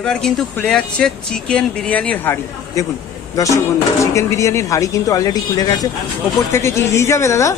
এবার কিন্তু খুলে যাচ্ছে চিকেন বিরিয়ানির হাঁড়ি। দেখুন দর্শক বন্ধু, চিকেন বিরিয়ানির হাঁড়ি কিন্তু অলরেডি খুলে গেছে। ওপর থেকে কি ঘি যাবে দাদা?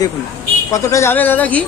দেখুন কতটা যাবে দাদা ঘি?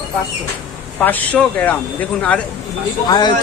500 গ্রাম। দেখুন আর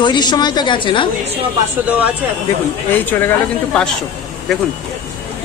তৈরির সময় তো গেছে না? 500 দেওয়া আছে। দেখুন এই চলে গেল কিন্তু 500। দেখুন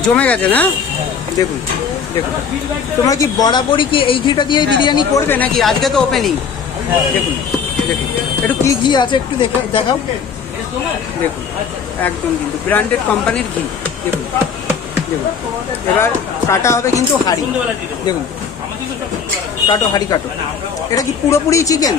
জমে গেছে না? দেখুন দেখুন, তোমরা কি বরাবরই কি এই ঘিটা দিয়ে বিরিয়ানি করবে নাকি আজকে তো ওপেনিং? দেখুন দেখুন একটু কি ঘি আছে একটু দেখাও। দেখুন একদম কিন্তু ব্র্যান্ডেড কোম্পানির ঘি। দেখুন দেখুন এবার কাটা হবে কিন্তু হাঁড়ি। দেখুন কাটো, হাঁড়ি কাটো। এটা কি পুরোপুরি চিকেন?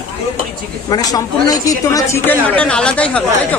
মানে সম্পূর্ণই কি তোমার চিকেন মাটন আলাদাই হবে তাই তো?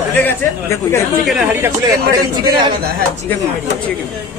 দেখুন চিকেনের হাঁড়িটা খুলে গেছে। চিকেনের আলাদা, হ্যাঁ দেখুন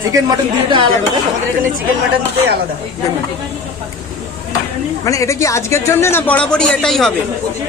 চিকেন মটন দুটোটা আলাদা। আমাদের এখানে চিকেন মটন দুটোই আলাদা। দেখুন মানে এটা কি আজকের জন্য না বরাবরই এটাই হবে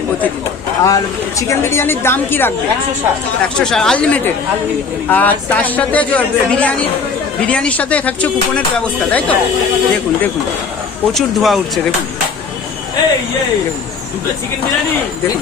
প্রতিদিন? আর চিকেন বিরিয়ানির দাম কি রাখবে? 160 আনলিমিটেড। আর তার সাথে বিরিয়ানির সাথে থাকছে কুপনের ব্যবস্থা তাই তো? দেখুন দেখুন প্রচুর ধোঁয়া উঠছে। দেখুন দুটো চিকেন বিরিয়ানি, দেখুন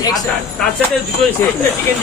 তার সাথে দুটো চিকেন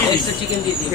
দিয়ে দিই।